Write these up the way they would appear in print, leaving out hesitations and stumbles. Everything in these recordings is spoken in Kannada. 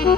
ಹಿಂದೂ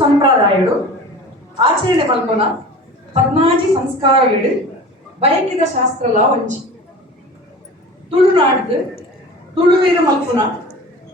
ಸಂಪ್ರದಾಯಗಳು ಆಚರಣೆ ಮಲ್ಪೊನ 14 ಸಂಸ್ಕಾರಗಳು ಬಯಕಿದ ಶಾಸ್ತ್ರಲ ಒಂಜಿ ತುಳುನಾಡ್ದು ತುಳುವೇರ ಮಲ್ಪುನ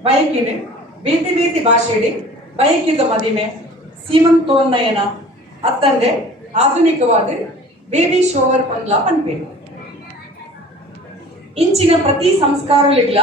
ಬಯಕಿನ ಬೇತೆ ಬೇತೆ ಭಾಷೆಡೆ ಬಯಕಿದ ಮದಿಮೆ ಸೀಮಂತೋನ್ನಯನ ಅತ್ತಂದೆ ಆಧುನಿಕವಾದ ಬೇಬಿ ಶೋವರ್ ಪಂಡ್ಲ ಪನ್ಪೇರು ಇಂಚಿನ ಪ್ರತಿ ಸಂಸ್ಕಾರಗಳಿಗ್ಲ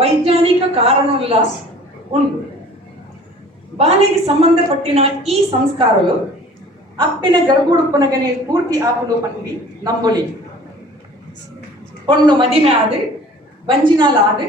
ವೈಜ್ಞಾನಿಕ ಕಾರಣವುಲ್ಲ ಉಂಟು. ಬಾಲಿಗೆ ಸಂಬಂಧಪಟ್ಟಿನ ಈ ಸಂಸ್ಕಾರಗಳು ಅಪ್ಪಿನ ಗರ್ಭುಡುಪ್ಪನಗನೆ ಪೂರ್ತಿ ಆಪುಡು ಪಂಡಿ ನಂಬೊಲಿ ಪೊಣ್ಣು ಮದಿಮೆ ಆದು ಬಂಜಿನಾಲ ಆದು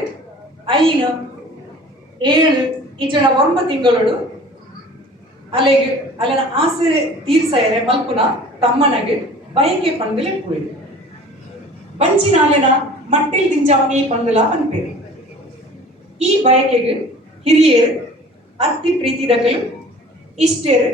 ಐನು 7 ಈಚಡ 9 ತಿಂಗಳು ಅಲೆಗೆ ಅಲ್ಲಿನ ಆಸೆ ತೀರ್ಸೆರೆ ಮಲ್ಪುನ ತಮ್ಮನಗೆ ಬಯಕೆ ಪಂದಲೆ ಪೂರಿ ಬಂಚಿನಾಲಿನ ಮಟ್ಟಿಲ್ ದಿಂಜಾವಣಿ ಪಂದಲ ಪನ್ಪೇರಿ. ಈ ಬಯಕೆಗೆ ಹಿರಿಯರು ಅತ್ತಿ ಪ್ರೀತಿದಕಲು ಇಷ್ಟೇರು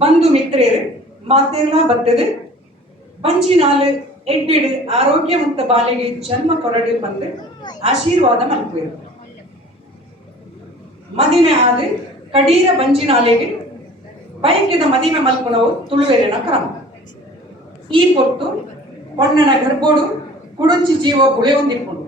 ಬಂಧು ಮಿತ್ರರು ಮಾತೆಲ್ಲ ಬತ್ತದು ಬಂಚಿನಾಲು ಎಡ್ಡೆಡು ಆರೋಗ್ಯವಂತ ಬಾಲಿಗೆ ಜನ್ಮ ಕೊರಡು ಬಂದು ಆಶೀರ್ವಾದ ಮಲ್ಪೇರು. ಮದಿಮೆ ಆದ ಕಡೀರ ಬಂಜಿನಾಲೆಗೆ ಬಯಕೆದ ಮದಿಮೆ ಮಲ್ಪುನವು ತುಳುವೆರಿನ ಕ್ರಮ. ಈ ಪೊತ್ತು ಪೊಣ್ಣನ ಗರ್ಭೋಡು ಕುಡಂಚಿ ಜೀವ ಬುಳೆಯೊಂದಿಪ್ಪುಂಡು.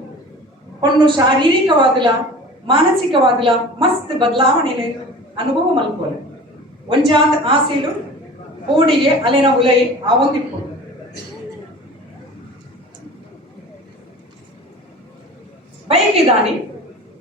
ಪೊಣ್ಣು ಶಾರೀರಿಕವಾದಲ ಮಾನಸಿಕವಾದಲ ಮಸ್ತ್ ಬದಲಾವಣೆ ಅನುಭವ ಮಲ್ಪೋಲೆ ಒಂಜಾದ ಆಸೆಲು ಕೋಡಿಗೆ ಅಲೆನ ಉಲೈ ಆವೊಂದಿಪ್ಪುಂಡು. ಬಯಕೆದಾನಿ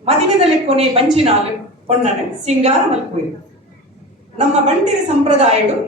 ಮದಿಮೆದಲ್ಲಿ ಕೊನೆ ಬಂಚಿನಾಲು ಪೊಣ್ಣನ ಸಿಂಗಾರ ಮಲ್ಪುವೆ. ನಮ್ಮ ಬಂಟಿರ ಸಂಪ್ರದಾಯಗಳು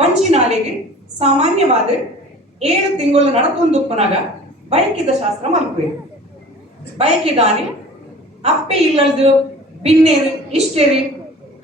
ಬಂಚಿನಾಲೆಗೆ ಸಾಮಾನ್ಯವಾದ 7 ತಿಂಗಳು ನಡತೊಂದುಪ್ಪನಾಗ ಬಯಕಿದ ಶಾಸ್ತ್ರ ಮಲ್ಪುವೆ. ಬಯಕೆದಾನಿ ಅಪ್ಪೆ ಇಲ್ಲದು ಬಿನ್ನೇರು ಇಷ್ಟೇರಿ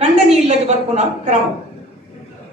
ಕಂಡನಿ ಇಲ್ಲಗೆ ಬರ್ಪುನ ಕ್ರಮ.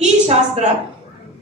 ಈ ಶಾಸ್ತ್ರ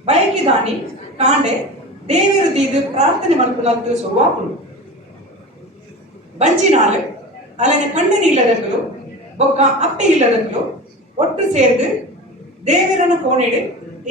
ಬಯಕೆದಾನಿ ಕಾಂಡೆ ದೇವರು ದೀದು ಪ್ರಾರ್ಥನೆ ಮಲ್ಪುನದ್ದು ಶುರುವಾಪುನು. ಬಂಚಿನಾಲು ಅಲ್ಲಿನ ಕಂಡನಿ ಇಲ್ಲದಕ್ಕಲು ಬೊಕ್ಕ ಅಪ್ಪೆ ಇಲ್ಲದಕ್ಕಲು ಒಟ್ಟು ಸೇರ್ದು ದೇವರನ ಕೋಣೆಡು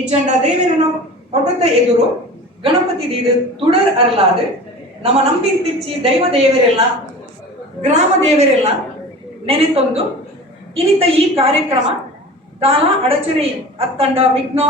ಇಚ್ಚಂಡ ದೇವರನ ಒಟ್ಟದ ಎದುರು ಗಣಪತಿ ದೀದು ತುಡರ್ ಅರಲಾದು ನಮ್ಮ ನಂಬಿಂತಿಚ್ಚಿ ದೈವ ದೇವರೆಲ್ಲ ಗ್ರಾಮ ದೇವರೆಲ್ಲ ನೆನೆತೊಂದು ಇನಿತ ಈ ಕಾರ್ಯಕ್ರಮ ತಾಲ ಅಡಚಣೆ ಅತ್ತಂಡ ವಿಘ್ನ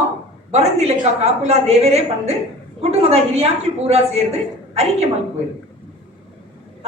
ಬರಂದಿ ಲೆಕ್ಕ ಕಾಪುಲ ದೇವರೇ ಬಂದು ಕುಟುಂಬದ ಹಿರಿಯಾಕಿ ಪೂರ ಸೇರ್ದು ಅರಿಕೆ ಮಲ್ಪುವೆ.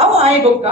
ಅವು ಆಯ್ಬೊಕ್ಕ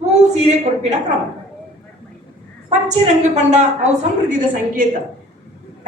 ಹೂ ಸೀರೆ ಕೊಡ್ಪಿನ ಕ್ರಮ. ಪಚ್ಚೆ ರಂಗ ಪಂಡ ಅವು ಸಮೃದ್ಧಿದ ಸಂಕೇತ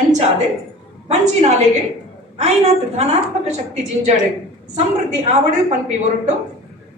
ಅಂಚಾದೆ ಪಂಚಿನಾಲೆಗೆ ಆಯ್ನಾತ್ ಧನಾತ್ಮಕ ಶಕ್ತಿ ಜಿಂಜಾಡೆ ಸಮೃದ್ಧಿ ಆವಡು ಪಂಪಿ ಹೊರಟು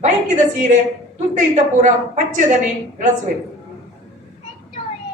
ಬಯಕಿದ ಸೀರೆ ತುತ್ತೈತ ಪೂರ ಪಚ್ಚೆದನೆ ಗಳಸುವೆ.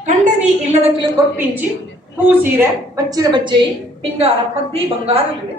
ಕಂಡನಿ ಇಲ್ಲದಕ್ಕಲು ಕೊಪ್ಪಿಂಚಿ ಹೂ ಸೀರೆ ಬಚ್ಚಿದ ಬಚ್ಚೆಯಿ ಪಿಂಗಾರ ಪದ್ದಿ ಬಂಗಾರಲಿದೆ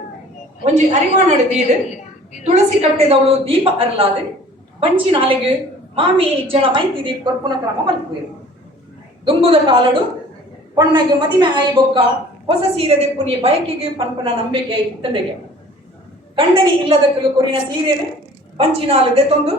ಒಂಜಿ ಅರಿವಾನಡು ದೀದು ತುಳಸಿ ಕಟ್ಟೆದವಳು ದೀಪ ಅರ್ಲಾದೆ ಬಂಚಿನಾಲೆಗೆ ಮಾಮಿ ಇಜ್ಜಳ ಮೈತಿದಿ ಕೊರ್ಪುನ ಕ್ರಮ ಮಲ್ಪುವೆ. ದುಂಬುದ ಕಾಲಡು ಪೊಣ್ಣಗೆ ಮದಿಮೆ ಆಯಿ ಬೊಕ್ಕ ಹೊಸ ಸೀರೆ ದೆಪ್ಪುನಿ ಬಯಕೆಗೆ ಪನ್ಪುನ ನಂಬಿಕೆ ಇತ್ತಂಡೆಗೆ ಕಂಡನಿ ಇಲ್ಲದಕ್ಕಲು ಕೊರಿನ ಸೀರೆನೆ ಬಂಚಿನಾಲು ದೆತ್ತೊಂದು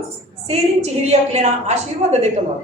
ಸೇರಿಂಚಿ ಹಿರಿಯಕ್ಲೆನ ಆಶೀರ್ವಾದ ದೆತ್ತೊಂದು.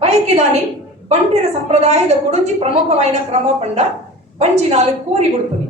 ಬಯಕೆದಾನಿ ಬಂಟಿರ ಸಂಪ್ರದಾಯದ ಕುಡುಂಜಿ ಪ್ರಮುಖವಾಯಿನ ಕ್ರಮ ಪಂಡ ಬಂಚಿನಾಲು ಕೋರಿ ಗುಡ್ಪುನಿ.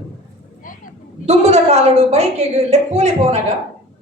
ದುಂಬುದ ಕಾಲಡು ಬಯಕೆಗೆ ಲೆಪ್ಪೋಲೆ ಪೋನಗ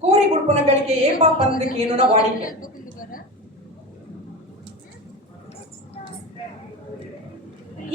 ಕೋರಿ ಗುಡ್ಪುನಗಳಿಗೆ ಏಪಾ ಪಂದಕ್ಕೆ ಏನುನ ವಾಡಿಕೆ.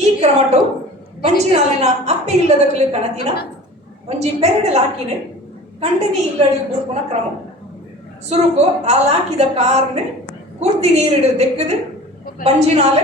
ಈ ಕ್ರಮಟು ಬಂಚಿನಾಲಿನ ಅಪ್ಪೆ ಇಲ್ಲದಕ್ಕಲು ಕನತಿನ ಒಂಜಿ ಪೆರಡು ಲಾಕಿನ ಕಂಡನಿ ಇಲ್ಲಡು ಗುಡ್ಪುನ ಕ್ರಮ. ಸುರುಕು ಆ ಲಾಕಿದ ಕಾರ್ನ ಕುರ್ತಿ ನೀರಿಡು ದೆಕ್ಕದು ಬಂಚಿನಾಲೆ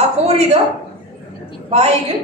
ಆ ಕೋರಿದ ಬಾಯಿಗೆ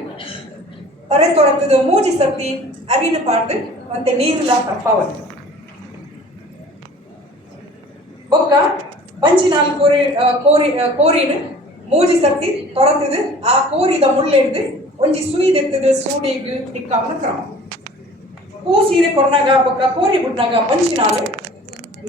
ತರೆ ತೊಡಕದ ಮೂಜಿ ಸತ್ತಿ ಅರಿನ ಪಾಡ್ದು ಮತ್ತೆ ನೀರಿಲ್ಲ ತಪ್ಪಾವದು ಬೊಕ್ಕ ಬಂಚಿನಾಲ್ ಕೋರಿನ ಮೂಜಿ ಸರ್ತಿ ತೊರತದು ಆ ಕೋರಿದ ಮುಳ್ಳೆಡ್ದು ಒಂಜಿ ಸುಯಿದೆತ್ತದು ಸೂಡಿಗೆ ತಿಕ್ಕಾವನ ಕ್ರಮ. ಹೂ ಸೀರೆ ಕೊರ್ನಾಗ ಬೊಕ್ಕ ಕೋರಿ ಬುಡ್ನಾಗ ಬಂಚಿನಾಲು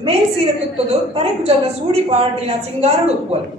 ಮೇಲ್ ಸೀರೆ ತುತ್ತದು ತರೆ ಕುಜದ ಸೂಡಿ ಪಾಡಿನ ಸಿಂಗಾರಡು ಉಪ್ಪುವಲು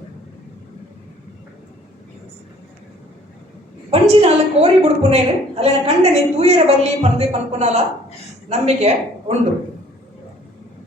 ಪಂಜಿನಾಲ ಕೋರಿ ಬುಡ್ಪುನೇನು ಅಲ್ಲನ ಕಂಡನೆ ತೂಯರ ಬಲ್ಲಿ ಪಂದು ಪನ್ಪುನಲ ನಂಬಿಕೆ ಉಂಡು.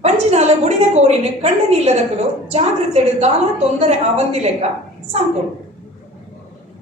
ಪಂಜಿನಾಲ ಬುಡಿನ ಕೋರಿನ ಕಂಡನಿ ಇಲ್ಲದಕ್ಕಲು ಜಾಗೃತೆಡು ದಾಲ ತೊಂದರೆ ಆವಂದಿ ಲೆಕ್ಕ ಸಂಪುಡು.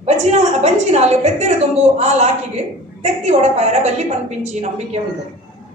ಬಂಜಿನಾಲು ಪೆದ್ದರ ತುಂಬು ಆ ಲಾಕಿಗೆ ತೆಕ್ತಿ ಒಡಪಾಯರ ಬಲ್ಲಿ ಪನ್ಪಿಂಚಿ ನಂಬಿಕೆ ಉಂಡು.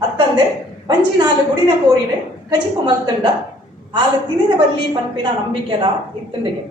ಅತ್ತಂದೆ ಬಂಜಿನಾಲು ಬುಡಿನ ಕೋರಿನ ಕಜಿಪು ಮಲ್ತಂಡ ಆಲು ತಿನಿನ ಬಲ್ಲಿ ಪನ್ಪಿನ ನಂಬಿಕೆಲ ಇತ್ತಂದಿಗೆ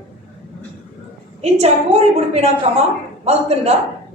ಇಂಚ ಕೋರಿ ಬುಡ್ಪಿನ ಕಮ ಮಲ್ತಂಡ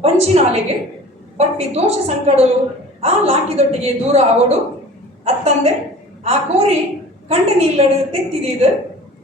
ಬಂಜಿನಾಲೆಗೆ ಬಟ್ಟಿ ದೋಷ ಸಂಕಡಲು ಆ ಲಾಕಿದೊಟ್ಟಿಗೆ ದೂರ ಅವಡು. ಅತ್ತಂದೆ ಆ ಕೋರಿ ಕಂಡನಿ ಇಲ್ಲಡು ತೆತ್ತಿದೀದು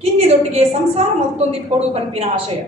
ಕಿನ್ನಿದೊಟ್ಟಿಗೆ ಸಂಸಾರ ಮತ್ತೊಂದಿಪ್ಪಡು ಪನ್ಪಿನ ಆಶಯ.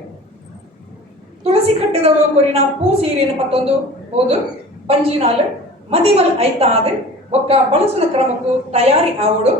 ತುಳಸಿ ಕಟ್ಟೆದವಳು ಕೊರಿನ ಪೂ ಸೀರಿನ ಪತ್ತೊಂದು ಹೋದು ಪಂಜಿನಾಲು ಮದಿಮಲ್ ಐತಾದ ಒಕ್ಕ ಬಳಸುನ ಕ್ರಮಕ್ಕೂ ತಯಾರಿ ಆವಡು.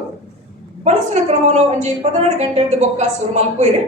ಬಳಸುನ ಕ್ರಮವನ್ನು ಒಂಜಿ 14 ಗಂಟೆದ್ದು ಬೊಕ್ಕ ಸುರು ಮಲ್ಪುಯಿರು.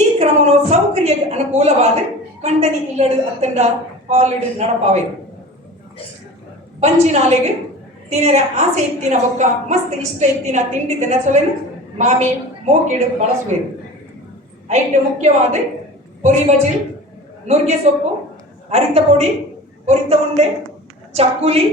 ಈ ಕ್ರಮವನ್ನು ಸೌಕರ್ಯಕ್ಕೆ ಅನುಕೂಲವಾದ ಕಂಡನಿ ಇಲ್ಲಡು ಅತ್ತಂಡ ಹಾಲಿಡ್ ನಡಪಾವೇರು. ಪಂಜಿನಾಲೆಗೆ ತಿನ್ನರ ಆಸೆ ಇತ್ತಿನ ಬೊಕ್ಕ ಮಸ್ತ್ ಇಷ್ಟ ಇತ್ತಿನ ತಿಂಡಿ ತಿನಸೊಲೆನು ಮಾಮಿ ಮೋಕಿಡು ಬಳಸುವೇರು. ಐಟು ಮುಖ್ಯವಾದ ಪೊರಿ ಬಜಿಲ್, ನುರ್ಗೆ ಸೊಪ್ಪು, ಅರಿತ ಪೊಡಿ, ಪೊರಿತ ಉಂಡೆ, ಚಕ್ಕುಲಿ,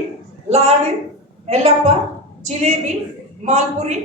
ಲಾಡು, ಎಲ್ಲಪ್ಪ, ಜಿಲೇಬಿ, ಮಾಲ್ಪುರಿ,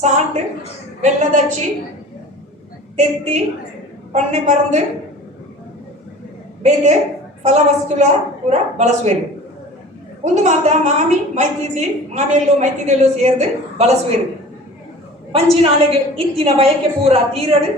ಸಾಟ್, ಬೆಲ್ಲದಚ್ಚಿ, ತೆತ್ತಿ, ಪಣ್ಣೆ ಪರಂದು ಬೇತೆ ಫಲವಸ್ತುಲ ಪೂರ ಬಳಸುವೆರು. ಒಂದು ಮಾತ ಮಾಮಿ ಮಾಮಿಯಲ್ಲೂ ಮೈತಿದೆಲ್ಲೂ ಸೇರ್ದು ಬಳಸುವೆರು. ಪಂಜಿನಾಲೆಗೆ ಇತ್ತಿನ ಬಯಕೆ ಪೂರ ತೀರಡು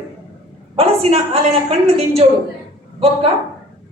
ಬಳಸಿನ ಆಲೆನ ಕಣ್ಣು ದಿಂಜೋಡು ಬೊಕ್ಕ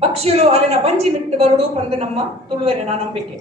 ಪಕ್ಷಿಗಳು ಅಲ್ಲಿನ ಬಂಜಿ ಮಿಟ್ಟು ಬರುಡು ಪಂದು ನಮ್ಮ ತುಳುವೆರಿನ ನಂಬಿಕೆ.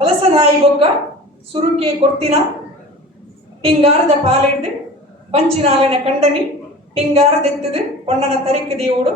ಹಲಸನಾಯಿ ಬೊಕ್ಕ ಸುರುಕೆ ಕೊರ್ತಿನ ಪಿಂಗಾರದ ಪಾಲಿಡ್ದು ಪಂಚಿನಾಲೆನ ಕಂಡನಿ ಪಿಂಗಾರದೆತ್ತದು ಪೊಣ್ಣನ ತರಿಕೆ ದೇವುಡು.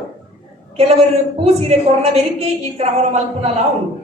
ಕೆಲವರು ಪೂಸಿರೆ ಕೊರ್ನ ಬೆರಿಕೆ ಈ ಕ್ರಮನ ಮಲ್ಪುನಲ ಉಂಟು.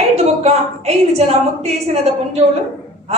5 ಬೊಕ್ಕ 5 ಜನ ಮುತ್ತೇಸಿನದ ಪುಂಜೋಳು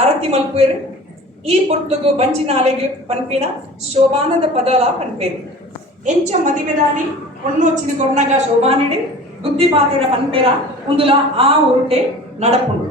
ಆರತಿ ಮಲ್ಪುವೆರು. ಈ ಪೊಟ್ಟುಗು ಬಂಚಿನಾಲೆಗೆ ಪನ್ಪಿನ ಶೋಭಾನದ ಪದಲ ಪನ್ಪೇರು. ಎಂಚ ಮದಿವೆದಾನಿ ಹೊಣ್ಣೋಚಿನ ಕೊರ್ನಗ ಶೋಭಾನಿಡೆ ಬುದ್ಧಿ ಪಾತಿರ ಪನ್ಪೆರ ಉಂದುಲ ಆ ಉರುಟೆ ನಡಪುಂಡು.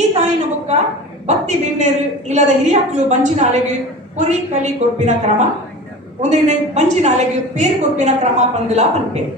ಈ ತಾಯಿನ ಬೊಕ್ಕ ಬತ್ತಿ ಬಿಣ್ಣೇರು ಇಲ್ಲದ ಹಿರಿಯಕ್ಕಳು ಬಂಚಿನಾಲೆಗೆ ಪುರಿ ಕಲಿ ಕೊರ್ಪಿನ ಕ್ರಮ ಒಂದಿನ ಬಂಚಿನಾಲೆಗೆ ಪೇರು ಕೊರ್ಪಿನ ಕ್ರಮ ಪಂದುಲ ಪನ್ಪೇರು.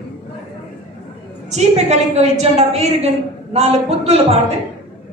ಚೀಪೆ ಕಲಿಂಗ ಇಜ್ಜಂಡ ಪೇರಿಗೆ 4 ಪುತ್ತುಲು ಪಾಡ್ದೆ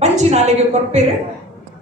ಬಂಚಿನಾಲೆಗೆ ಕೊರ್ಪೇರು.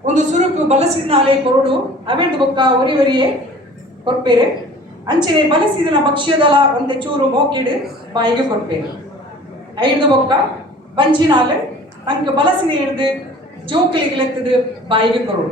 ಒಂದು ಸುರುಕು ಬಲಸಿನಾಲೆ ಕೊರಡು ಅವೆಂಡು ಬೊಕ್ಕ ಒರಿಯೇ ಕೊರ್ಪೇರು. ಅಂಚನೆ ಬಲಸಿದಿನ ಭಕ್ಷ್ಯದಲ ಒಂದೆ ಚೂರು ಮೋಕಿಡು ಬಾಯಿಗೆ ಕೊರ್ಪೇರು. 5 ಬೊಕ್ಕ ಬಂಚಿನಾಲೆ ನಂಗೆ ಬಲಸಿನ ಹಿಡ್ದು ಜೋಕಲಿಗೆಲೆತ್ತದು ಬಾಯಿಗೆ ಕೊರಡು.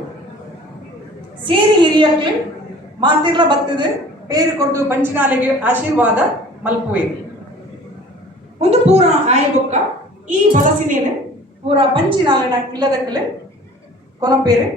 ಸೇರಿ ಹಿರಿಯಕ್ಲು ಮಾತಿರ್ಲ ಬತ್ತದು ಪೇರು ಕೊರ್ದು ಬಂಚಿನಾಲೆಗೆ ಆಶೀರ್ವಾದ ಮಲ್ಪುವೇರು. ಒಂದು ಪೂರ ಆಯ ಬೊಕ್ಕ ಈ ಬಲಸಿನೇನು ಪೂರ ಬಂಚಿನಾಲೆನ ಇಲ್ಲದಕ್ಕಲೆ ಕೊನಪೇರು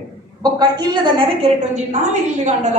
ಬೊಕ್ಕ ಇಲ್ಲದ ನೆರೆ ಕೆರೆಟೊಂಜಿ 4 ಇಲ್ಲಿಗಂಡಲ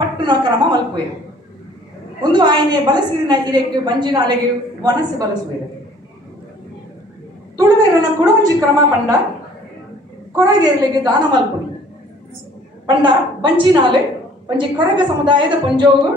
ಪಟ್ಟುನ ಕ್ರಮ ಮಲ್ಪುವೇರು. ಒಂದು ಆಯ್ನೆ ಬಲಸಿನ ಇರೆಕ್ಕೆ ಬಂಜಿನಾಲೆಗೆ ವನಸು ಬಳಸುವೇರು. ತುಳುವೆರನ ಕುಡವಂಜಿ ಕ್ರಮ ಪಂಡ ಕೊರಗೇರ್ಲೆಗೆ ದಾನ ಮಲ್ಪುಡಿ ಪಂಡ ಬಂಜಿನಾಲೆ ಒಂಜಿ ಕೊರಗ ಸಮುದಾಯದ ಪುಂಜೋಗು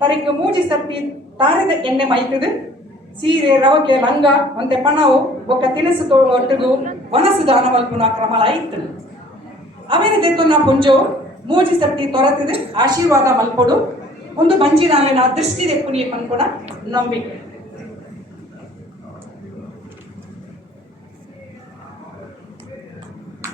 ತರಿಗೆ ಮೂಜಿ ಸತ್ತಿ ತಾರದ ಎಣ್ಣೆ ಮೈತದು ಸೀರೆ ರವಕೆ ಲಂಗ ಒಂತೆ ಪಣವು ಬೊಕ್ಕ ತಿನಿಸು ಒಟ್ಟಿಗೂ ವನಸು ದಾನ ಮಲ್ಪುನ ಕ್ರಮಲ ಇತ್ತು. ಅವೇನ ದೆತ್ತುನ ಪುಂಜೋ ಮೂಜಿ ಸತ್ತಿ ತೊರತದು ಆಶೀರ್ವಾದ ಮಲ್ಪೊಡು. ಒಂದು ಬಂಜಿನಾಲೆನ ದೃಷ್ಟಿ ದೆಪ್ಪುನಿ ಪನ್ಪುನ ನಂಬಿಕೆ.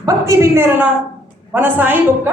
ಭಕ್ತಿ ಬಿನ್ನೆರನ ವನಸಾಯಿ ಬೊಕ್ಕ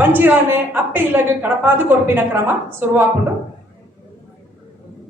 ಬಂಜಿನಾಲೆ ಅಪ್ಪೆ ಇಲ್ಲಗೆ ಕಡಪಾದು ಕೊರ್ಪಿನ ಕ್ರಮ ಶುರುವಾಪುಂಡು.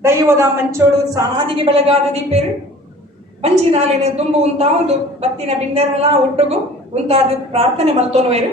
ದೈವದ ಮಂಚೋಡು ಸಾನಾದಿಗೆ ಬೆಳಗಾದ ದೀಪೇರು ಬಂಜಿನಾಲಿನ ತುಂಬು ಉಂತಾವುದು ಬತ್ತಿನ ಬಿನ್ನೆರಲ ಒಟ್ಟುಗು ಉಂತಾದ ಪ್ರಾರ್ಥನೆ ಮಲ್ತೋನುವೇರು.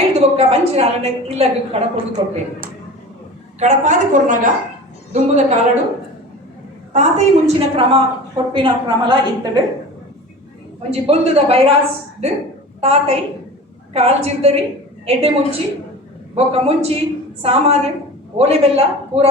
5 ಬೊಕ್ಕ ಬಂಜಿನಾಲಿನ ಇಲ್ಲಗೆ ಕಡಪೊಂದು ಕೊಡ್ಪೇರು. ಕಡಪಾದ ಕೊರ್ನಾಗ ದುಂಬುದ ಕಾಲಡು ತಾತೈ ಮುಂಚಿನ ಕ್ರಮ ಕೊಟ್ಟಿನ ಕ್ರಮಲ ಇತ್ತಡು. ಒಂಜಿ ಬೊಲ್ದುದ ಬೈರಾಸ್ ತಾತೈ ಕಾಳ್ಜಿರ್ದರಿ ಎಡ್ಡೆ ಮುಂಚಿ ಬೊಕ್ಕ ಮುಂಚಿ ಸಾಮಾನು ಓಲೆ ಬೆಲ್ಲ ಪೂರ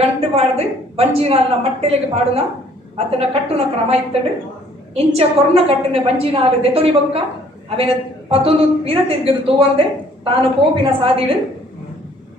ಗಂಟು ಪಾಡ್ದು ಬಂಜಿನಾಲ್ನ ಮಟ್ಟೆಲೆಗೆ ಪಾಡುನ ಅತನ ಕಟ್ಟುನ ಕ್ರಮ ಇತ್ತಡು. ಇಂಚ ಕೊರ್ನ ಕಟ್ಟಿನ ಬಂಜಿನಾಲು ದೆತೊನಿ ಬೊಕ್ಕ ಅವೇನ 11 ತೀರ ತಿರ್ಗಿದು ತೂವಂದೆ ತಾನು ಪೋಪಿನ ಸಾದಿಡು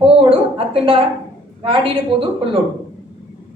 ಪೋಡು ಅತ್ತಂಡ ಗಾಡಿಡು ಪೋದು ಕೊಲ್ಲೋಡು.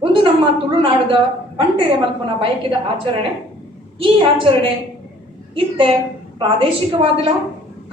ಒಂದು ನಮ್ಮ ತುಳುನಾಡದ ಪಂಟೆರೆ ಮಲ್ಪನ ಬಯಕಿದ ಆಚರಣೆ. ಈ ಆಚರಣೆ ಇತ್ತೆ ಪ್ರಾದೇಶಿಕವಾದಿಲ್ಲ,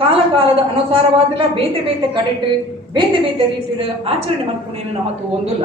ಕಾಲ ಕಾಲದ ಅನುಸಾರವಾದಿಲ್ಲ, ಬೇತೆ ಬೇತೆ ಕಡೆಟ್ಟು ಬೇತೆ ಬೇತೆ ರೀತಿಯ ಆಚರಣೆ ಮಾಡ್ಕೊಂಡು ನಾವು ಹೊತ್ತು ಒಂದಿಲ್ಲ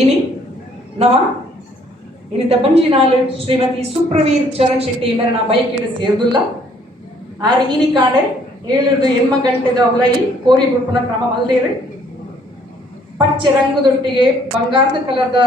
ಇನಿ ನವ ಇನಿತ ಬಂಜಿನಾಲ್ ಶ್ರೀಮತಿ ಸುಪ್ರವೀರ್ ಚರಣ್ ಶೆಟ್ಟಿ ಮೇರೆ ನಾ ಬೈಕ್ ಇಡ ಸೇರ್ದುಲ್ಲ ಆರು ಇನಿ ಕಾಂಡೆ 7 ಗಂಟೆದ ಉಲೈ ಕೋರಿ ಗುರುಪುನ ಕ್ರಮ ಮಲ್ದೇರು ಪಚ್ಚೆ ರಂಗುದೊಟ್ಟಿಗೆ ಬಂಗಾರದ ಕಲರ್ದ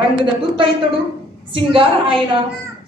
ರಂಗದ ತುತ್ತೈತಡು ಸಿಂಗಾರ ಆಯ್ನ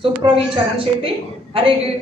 ಸುಪ್ರವಿ ಚರಣ್ ಶೆಟ್ಟಿ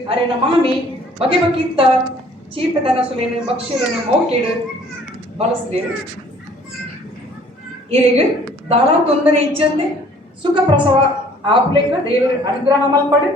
ಅರೆನ ಮಾಮಿ ಬಗೆ ಬಗಿತ್ತ ಚೀಪೆತನ ಸುಲೇನು ಭಕ್ಷ್ಯವನ್ನು ಮೌಕಿಡು ಬಳಸಿದೇರು ಇರಿಗೆ ದಾಳ ತೊಂದರೆ ಇಚ್ಚಂದೆ ಸುಖ ಪ್ರಸವ ಆಪ್ಲೆಕ್ಕ ದೇವರ ಅನುಗ್ರಹ ಮಲ್ಪಡು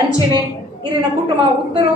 ಅಂಚೆನೆ ಇರಿನ ಕುಟುಂಬ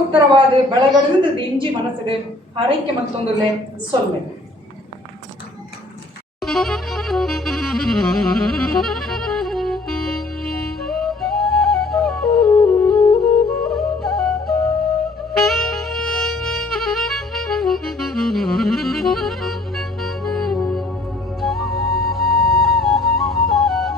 ಉತ್ತರವಾದ ಬೆಳಗಳಿಂದ ಇಂಜಿ ಮನಸ್ಸಿದೆ ಹಾರೈಕೆ ಮತ್ತೊಂದುಲೆ ಸೊಲ್ಮೆ